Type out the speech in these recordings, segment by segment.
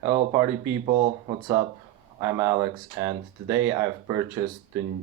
Hello party people, what's up? I'm Alex and today I've purchased the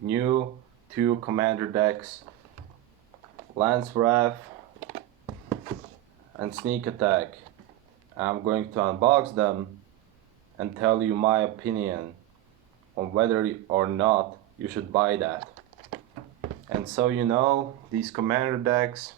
new two commander decks, Lance Wrath and Sneak Attack. I'm going to unbox them and tell you my opinion on whether or not you should buy that. And so you know, these commander decks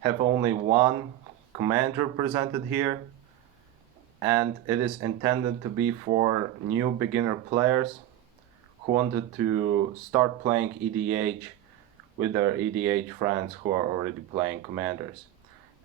have only one commander presented here, and it is intended to be for new beginner players who wanted to start playing EDH with their EDH friends who are already playing commanders.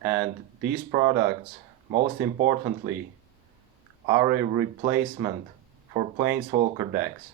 And these products, most importantly, are a replacement for Planeswalker decks,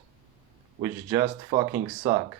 which just fucking suck.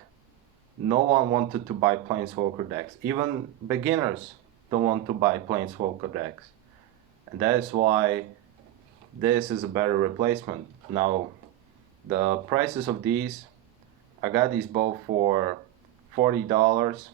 No one wanted to buy Planeswalker decks. Even beginners don't want to buy Planeswalker decks. And that is why this is a better replacement. Now, the prices of these, I got these both for $40.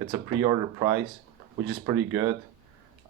It's a pre-order price, which is pretty good.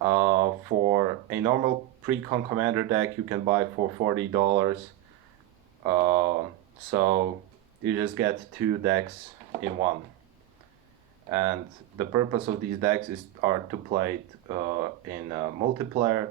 For a normal pre-con commander deck, you can buy for $40. So you just get two decks in one. And the purpose of these decks are to play it in multiplayer.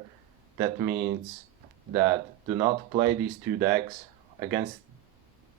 That means that do not play these two decks against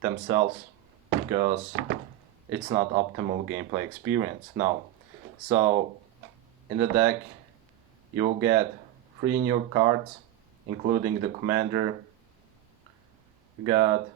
themselves because it's not optimal gameplay experience. Now, so in the deck you will get 3 new cards, including the commander. You got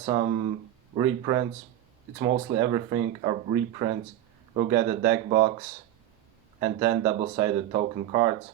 some reprints. It's mostly everything are reprints. You'll get a deck box and 10 double-sided token cards.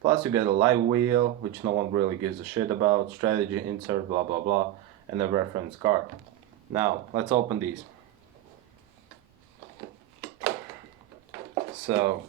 Plus you get a live wheel, which no one really gives a shit about, strategy insert, blah blah blah, and a reference card. Now, let's open these. So,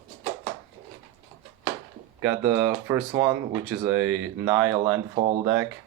got the first one, which is a Naya Landfall deck,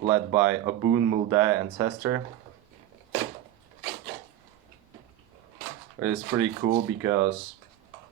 led by Aboon Muldaya Ancestor. It's pretty cool because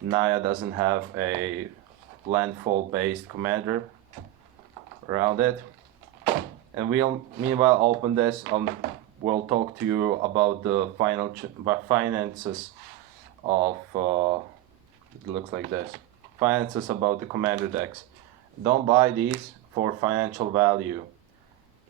Naya doesn't have a landfall based commander around it. And we'll meanwhile open this. We'll talk to you about the finances of it looks like this. Finances about the commander decks. Don't buy these for financial value.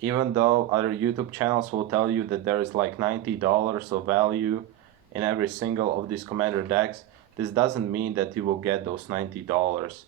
Even though other YouTube channels will tell you that there is like $90 of value in every single of these commander decks, this doesn't mean that you will get those $90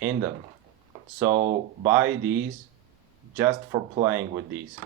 in them. So buy these just for playing with these,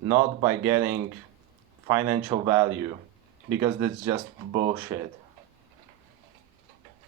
not by getting financial value, because that's just bullshit.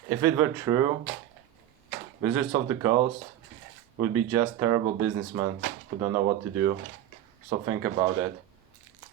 If it were true, Wizards of the Coast would be just terrible businessmen who don't know what to do. So think about it.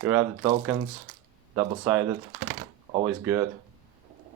Here are the tokens, double-sided, always good.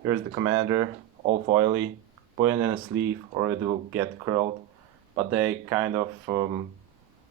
Here's the commander, all foily. Put it in a sleeve or it will get curled. But they kind of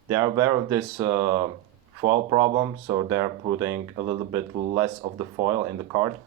they are aware of this foil problem, so they're putting a little bit less of the foil in the card.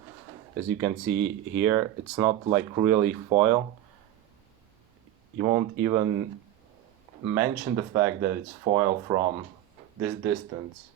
As you can see here, it's not like really foil. You won't even mention the fact that it's foil from this distance,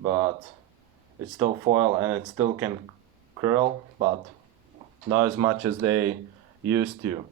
but it's still foil and it still can curl, but not as much as they used to.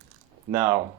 Now,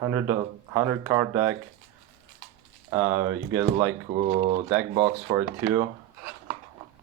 100 card deck. You get like a deck box for it too,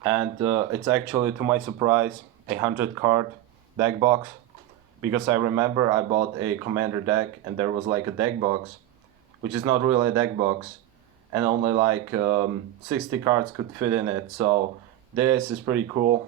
and it's actually, to my surprise, a 100 card deck box, because I remember I bought a commander deck and there was like a deck box, which is not really a deck box, and only like 60 cards could fit in it. So this is pretty cool.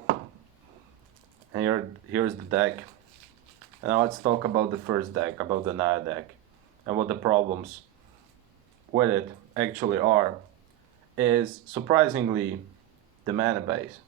And here's the deck. And now let's talk about the first deck, about the Naya deck, and what the problems with it actually are. Is surprisingly the mana base.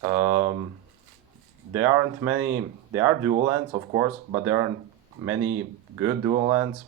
There aren't many. There are dual lands, of course, but there aren't many good dual lands.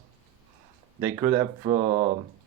They could have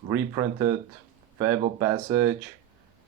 reprinted Fable Passage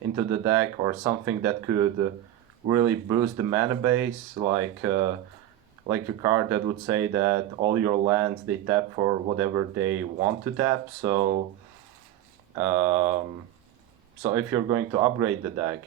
into the deck, or something that could really boost the mana base, like like a card that would say that all your lands they tap for whatever they want to tap. So so if you're going to upgrade the deck,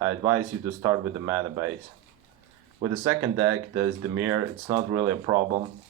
I advise you to start with the mana base. With the second deck, there's the mirror. It's not really a problem,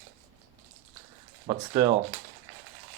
but still,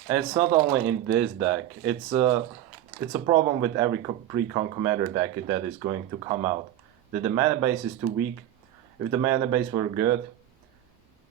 and it's not only in this deck. It's a problem with every pre-con commander deck that is going to come out. That the mana base is too weak. If the mana base were good,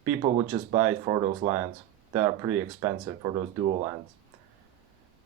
people would just buy it for those lands that are pretty expensive, for those dual lands.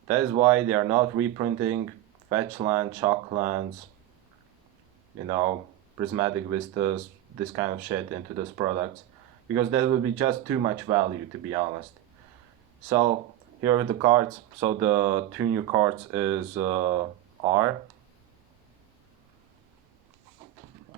That is why they are not reprinting fetch land, shock lands, you know, prismatic vistas, this kind of shit into those products, because that would be just too much value, to be honest. So here are the cards. So the two new cards is are.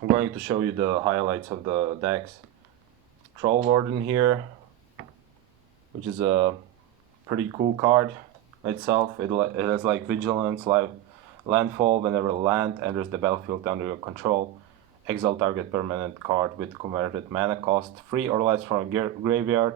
I'm going to show you the highlights of the decks. Troll Warden here, which is a pretty cool card itself. It has like vigilance, like landfall. Whenever land enters the battlefield under your control, exile target permanent card with converted mana cost, 3 or less from a graveyard,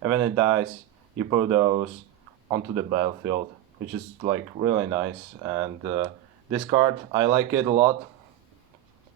and when it dies, you put those onto the battlefield, which is like really nice. And this card, I like it a lot,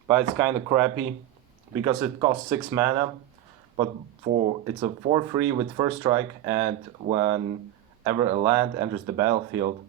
but it's kind of crappy because it costs 6 mana, but it's a 4/3 with first strike, and whenever a land enters the battlefield,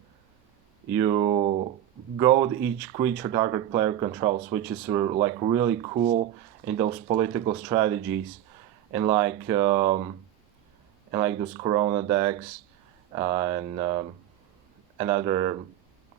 you goad each creature target player controls, which is like really cool in those political strategies, and like those Corona decks and other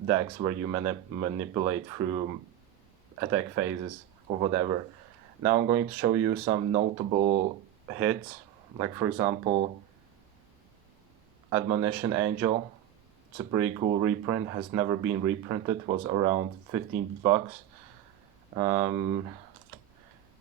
decks where you manipulate through attack phases or whatever. Now I'm going to show you some notable hits, like for example, Admonition Angel. It's a pretty cool reprint, has never been reprinted, was around $15.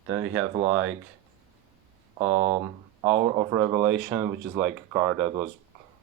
Then we have like Hour of Revelation, which is like a card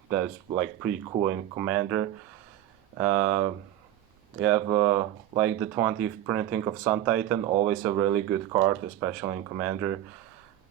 that's like pretty cool in Commander. We have like the 20th printing of Sun Titan, always a really good card, especially in Commander.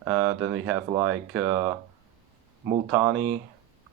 Then we have like Multani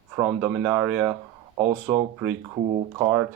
from Dominaria, also pretty cool card.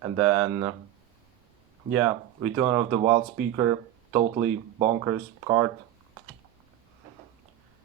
And then yeah, Return of the Wild Speaker, totally bonkers card.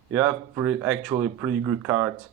You have actually pretty good cards.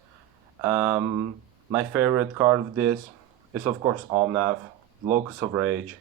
My favorite card of this is of course Omnath, Locus of Rage.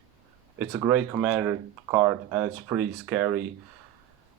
It's a great commander card and it's pretty scary.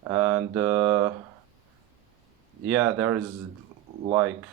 And yeah, there is like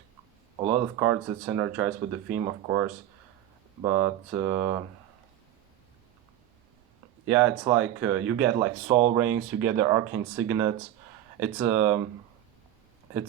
a lot of cards that synergize with the theme, of course, but yeah, it's like you get like Soul Rings, you get the Arcane Signets. It's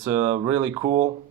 really cool.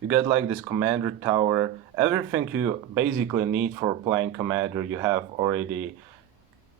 You get like this commander tower. Everything you basically need for playing commander you have already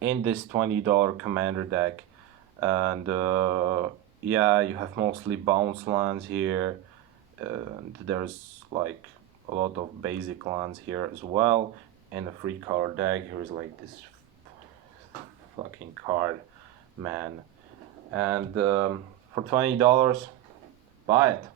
in this $20 commander deck. And yeah, you have mostly bounce lands here. And there's like a lot of basic lands here as well. In a 3-color deck, here's like this fucking card, man. And for $20, buy it.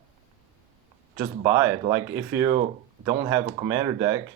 Just buy it. Like if you don't have a commander deck,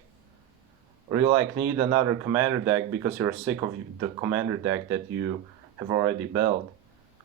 or you like need another commander deck because you're sick of the commander deck that you have already built,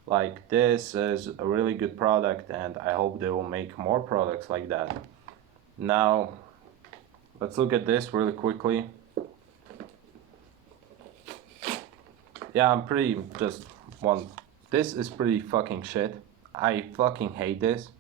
like this is a really good product, and I hope they will make more products like that. Now let's look at this really quickly. Yeah, I'm pretty just one. This is pretty fucking shit. I fucking hate this.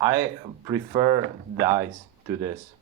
I prefer dice to this,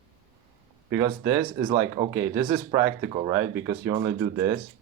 because this is like, okay, this is practical, right? Because you only do this,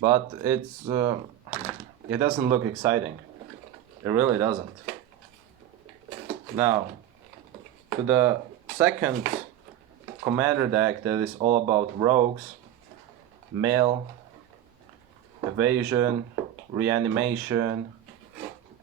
but it's it doesn't look exciting. It really doesn't. Now to the second commander deck that is all about rogues, mail, evasion, reanimation,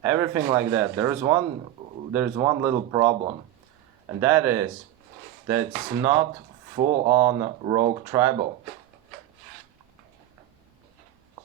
everything like that. There's one little problem, and that is that it's not full on rogue tribal.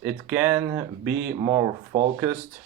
it can be more focused.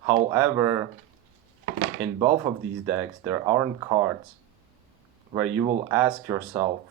However, in both of these decks, there aren't cards where you will ask yourself,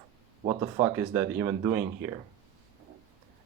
what the fuck is that even doing here?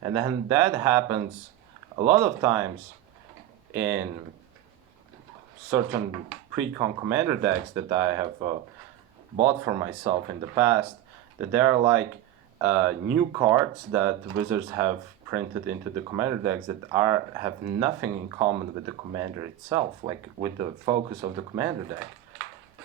And then that happens a lot of times in certain pre-con commander decks that I have bought for myself in the past, that there are like new cards that Wizards have printed into the commander decks that have nothing in common with the commander itself, like with the focus of the commander deck.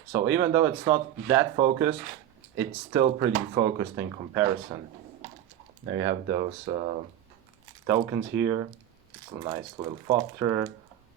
So even though it's not that focused, it's still pretty focused in comparison. There you have those tokens here. It's a nice little Fopter,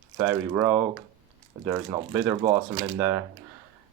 Fairy Rogue. There's no Bitter Blossom in there.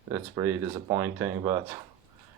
That's pretty disappointing, but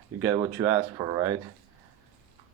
you get what you ask for, right?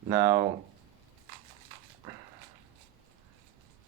Now,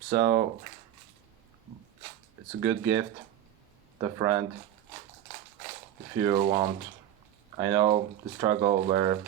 so it's a good gift, the friend, if you want. I know the struggle where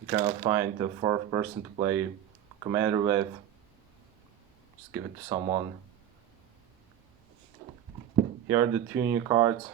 you cannot find the fourth person to play commander with. Just give it to someone. Here are the two new cards,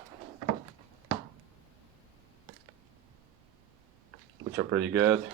which are pretty good.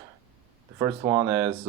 The first one is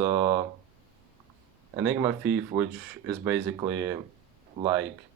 Enigma Thief, which is basically like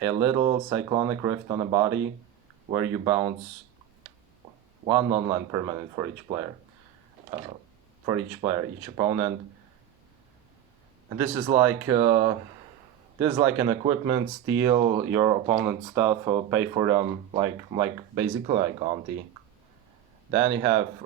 a little Cyclonic Rift on a body where you bounce one non-land permanent for each player. Each opponent. And this is like an equipment, steal your opponent's stuff or pay for them, like basically like Auntie. Then you have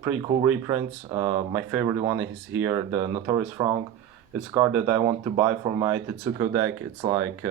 pretty cool reprints. My favorite one is here, the Notorious Throng. It's a card that I want to buy for my Tetsuko deck. It's like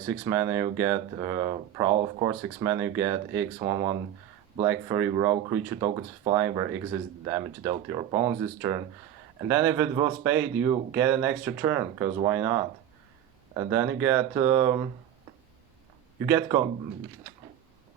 6 mana you get Prowl, of course. 6 mana you get X/1/1 Black Fairy Rogue creature tokens flying, where X is the damage dealt to your opponents this turn. And then if it was paid, you get an extra turn, because why not? And then you get of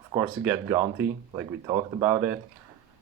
course you get Gonti, like we talked about it.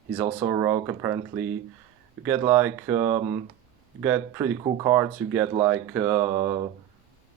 He's also a rogue apparently. You get like you get pretty cool cards. You get like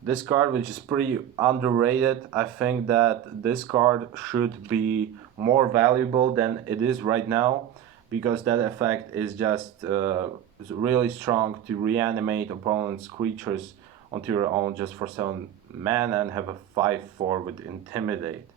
this card, which is pretty underrated. I think that this card should be more valuable than it is right now, because that effect is just is really strong to reanimate opponents' creatures onto your own just for 7 mana and have a 5/4 with Intimidate.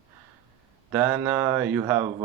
Then you have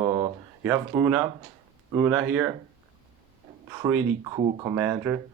Una here, pretty cool commander.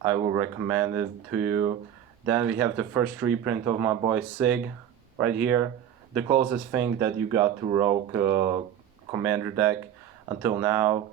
I will recommend it to you. Then we have the first reprint of my boy Sig right here, the closest thing that you got to rogue commander deck until now,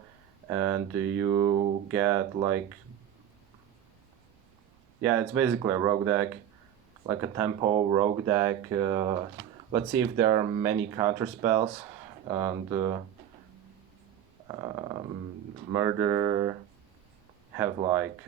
and you get like, yeah, it's basically a rogue deck, like a tempo rogue deck. Let's see if there are many counter spells. And murder, have like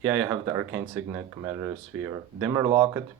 yeah, you have the Arcane Signet, Commander Sphere, Dimmer Locket.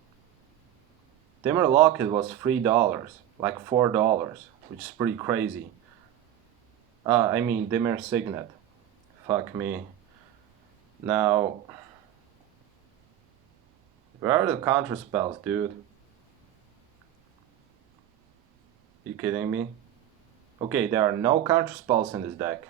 Dimmer Locket was $3, like $4, which is pretty crazy. I mean Dimmer Signet. Fuck me. Now, where are the counter spells, dude? You kidding me? Okay, there are no counter spells in this deck,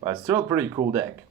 but it's still a pretty cool deck.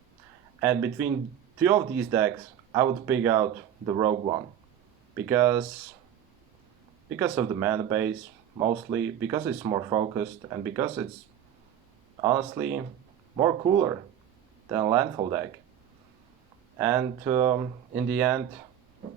And between two of these decks, I would pick out the rogue one, because of the mana base, mostly because it's more focused, and because it's honestly more cooler than a landfall deck. And in the end, to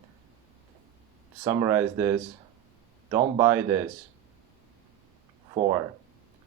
summarize this, don't buy this for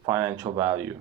financial value.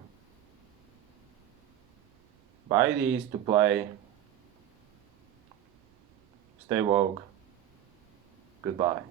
Buy these to play. Stay woke. Goodbye.